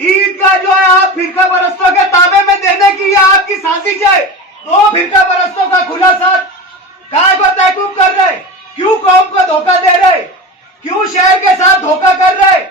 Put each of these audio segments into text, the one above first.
ईदगाह जो है आप फिरका परस्तों के ताबे में देने की यह आपकी साजिश है। दो फिरका परस्तों का खुला साथ काय को तहकूब कर रहे, क्यों कौम को धोखा दे रहे, क्यों शहर के साथ धोखा कर रहे।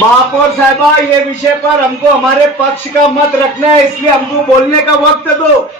महापौर साहिबा, ये विषय पर हमको हमारे पक्ष का मत रखना है, इसलिए हमको बोलने का वक्त दो।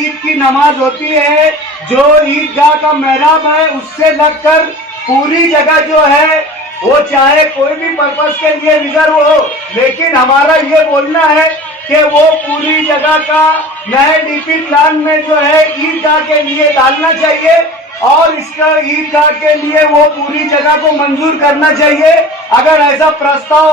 ईद की नमाज होती है, जो ईदगाह का मेहराब है उससे लगकर पूरी जगह जो है वो चाहे कोई भी पर्पस के लिए रिजर्व हो, लेकिन हमारा ये बोलना है कि वो पूरी जगह का नए डीपी प्लान में जो है ईदगाह के लिए डालना चाहिए और इसका ईदगाह के लिए वो पूरी जगह को मंजूर करना चाहिए। अगर ऐसा प्रस्ताव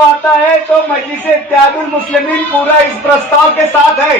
आता है तो मजलिस इत्तेहादुल मुस्लिमीन पूरा इस प्रस्ताव के साथ है।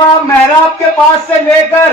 मेहराब के पास से लेकर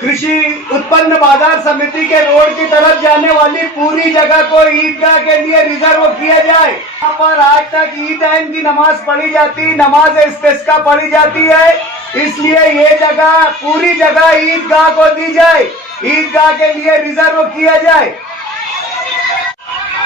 कृषि उत्पन्न बाजार समिति के रोड की तरफ जाने वाली पूरी जगह को ईदगाह के लिए रिजर्व किया जाए। यहाँ पर आज तक ईदैन की नमाज पढ़ी जाती, नमाज इस्तिस्का पढ़ी जाती है, इसलिए ये जगह पूरी जगह ईदगाह को दी जाए, ईदगाह के लिए रिजर्व किया जाए।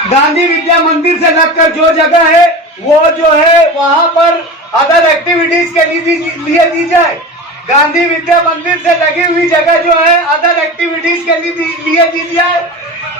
गांधी विद्या मंदिर से लगकर जो जगह है वो जो है वहाँ पर अदर एक्टिविटीज के लिए दी जाए। गांधी विद्या मंदिर से लगी हुई जगह जो है अदर एक्टिविटीज के लिए दी जाए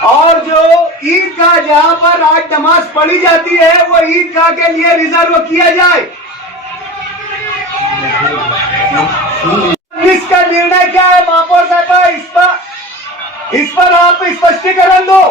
और जो ईदगाह जहाँ पर आज नमाज पढ़ी जाती है वो ईदगाह के लिए रिजर्व किया जाए। इसका निर्णय क्या है महापौर साहब, इस पर आप स्पष्टीकरण दो।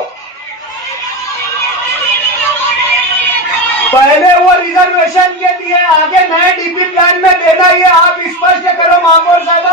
पहले वो रिजर्वेशन के लिए आगे नए डीपी प्लान में देना, ये आप स्पष्ट करो महापौर साहब।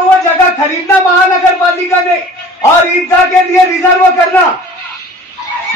वो जगह खरीदना महानगर पालिका ने और ईदगाह के लिए रिजर्व करना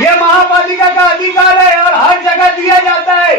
ये महापालिका का अधिकार है और हर जगह दिया जाता है।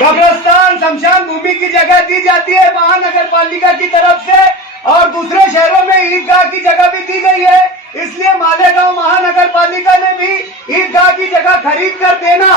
कब्रिस्तान शमशान भूमि की जगह दी जाती है महानगर पालिका की तरफ से और दूसरे शहरों में ईदगाह की जगह भी दी गई है, इसलिए मालेगांव महानगर पालिका ने भी ईदगाह की जगह खरीद कर देना।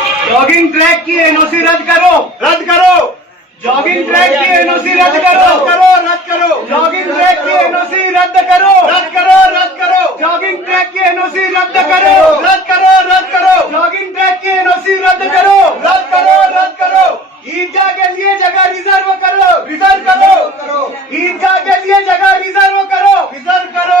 जॉगिंग ट्रैक की एनओसी रद्द करो, रद्द करो। जॉगिंग ट्रैक की एनओसी रद्द करो, रद्द करो। जॉगिंग ट्रैक की एनओसी रद्द करो, रद्द करो, रद्द करो। जॉगिंग ट्रैक की एनओसी रद्द करो, रद्द करो, रद्द करो। जॉगिंग ट्रैक की एनओसी रद्द करो, रद्द करो, रद्द करो। ईदगाह के लिए जगह रिजर्व करो, रिजर्व करो। ईदगाह के लिए जगह रिजर्व करो, रिजर्व करो,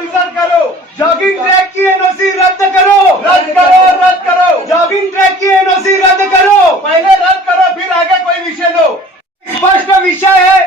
रिजर्व करो। जॉगिंग ट्रैक की एनओसी रद्द करो, रद्द करो, रद्द करो। जॉगिंग ट्रैक की एनओसी रद्द करो, पहले रद्द करो फिर आगे कोई विषय लो। स्पष्ट विषय है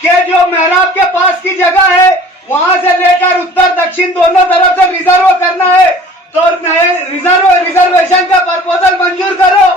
कि जो मेहराब के पास की जगह है वहां से लेकर उत्तर दक्षिण दोनों तरफ से रिजर्व करना है, तो नए रिजर्वेशन का प्रपोजल मंजूर करो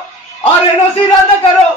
और एनओसी रद्द करो।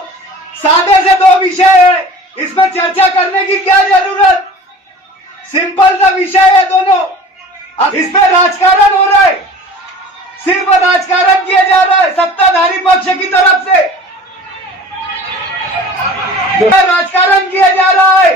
सादे से दो विषय है, इसमें चर्चा करने की क्या जरूरत, सिंपल सा विषय है दोनों। अब इसमें राजकारण हो रहा है, सिर्फ राजकारण किया जा रहा है सत्ताधारी पक्ष की तरफ से, राजकारण किया जा रहा है।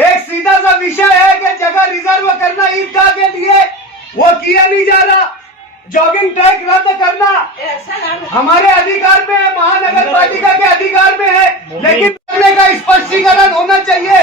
एक सीधा सा विषय है कि जगह रिजर्व करना ईदगाह के लिए, वो किया नहीं जा रहा। जॉगिंग ट्रैक रद्द करना हमारे अधिकार में है, महानगर पालिका के अधिकार में है, लेकिन करने का स्पष्टीकरण होना चाहिए,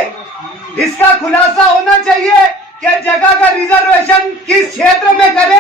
इसका खुलासा होना चाहिए कि जगह का रिजर्वेशन किस क्षेत्र में करे,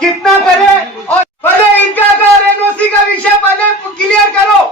कितना करे और पहले ईदगाह का और एनओसी का विषय पहले क्लियर करो,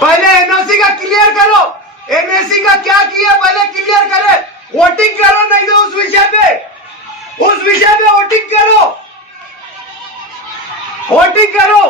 पहले एनओसी का क्लियर करो, एनओसी का क्या किया पहले क्लियर करे। वोटिंग करो नहीं तो उस विषय पे वोटिंग करो, वोटिंग करो।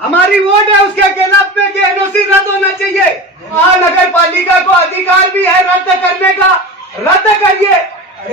हमारी वोट है उसके खिलाफ में कि एनओसी रद्द होना चाहिए। महानगर पालिका को अधिकार भी है रद्द करने का, रद्द करिए।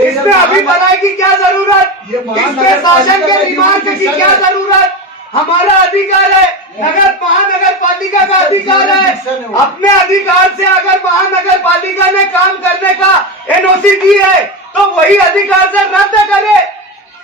इसमें अभी बनाई की क्या जरूरत, इसमें शासन के रिमार्क की क्या जरूरत, हमारा अधिकार है, महानगर पालिका का अधिकार है। अपने अधिकार से अगर महानगर पालिका ने काम करने का एनओसी दी है तो वही अधिकार से रद्द करे,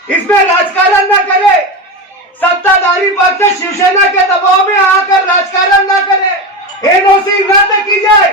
इसमें राजकारण न करे। सत्ताधारी पक्ष शिवसेना के दबाव में आकर राजकारण न करे, एनओसी एनओसी रद्द की जाए।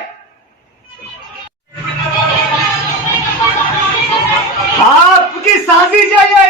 आपकी साजिश है ये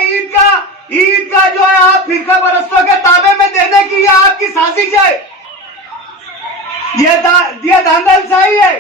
ईद का जो है आप फिरका परस्तों के ताबे में देने की ये आपकी साजिश है। ये धांधलशाही है।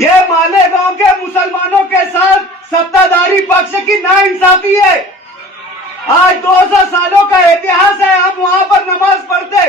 ये मालेगांव के मुसलमानों के साथ सत्ताधारी पक्ष की नाइंसाफी है। आज 200 सालों का इतिहास है, हम वहां पर नमाज पढ़ते।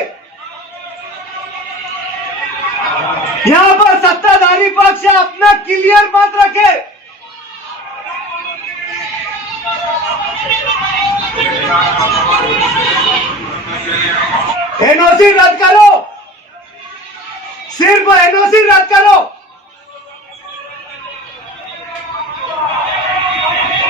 यहाँ पर सत्ताधारी पक्ष अपना क्लियर बात रखे। एनओसी रद्द करो, सिर्फ एनओसी रद्द करो।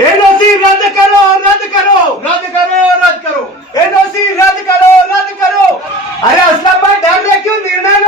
एनओसी रद्द करो, रद्द करो, रद्द करो, रद्द करो, एनओसी रद्द करो, रद्द करो। अरे असलम भाई डर रहे क्यों? निर्णय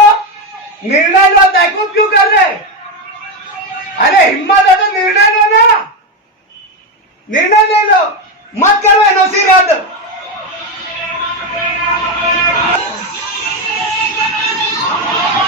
लो, तहकूब क्यों कर रहे? अरे हिम्मत है तो निर्णय लो ना, निर्णय ले लो, मत करो एनओसी रद्द।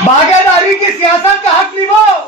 भागीदारी की सियासत का हक निभाओ,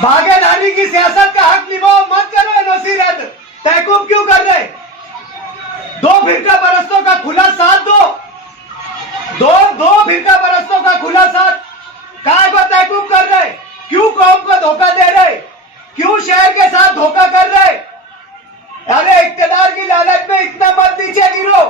भागीदारी की सियासत का हक निभाओ, मत करो एनओसी रद्द। तहकूब क्यों कर रहे? दो फिरका परस्तों का खुला साथ दो, दो फिरका परस्तों का खुला साथ। काय को तहकूब कर रहे? क्यों कौम को धोखा दे रहे? क्यों शहर के साथ धोखा कर रहे? अरे इख्तियार की लालच में इतना मत नीचे गिरो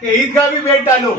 कि ईद का भी वेट डालो।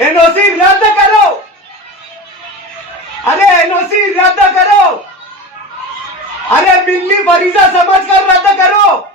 एनओसी रद्द करो, अरे एनओसी रद्द करो, अरे मिल्ली फरीजा समझकर रद्द करो।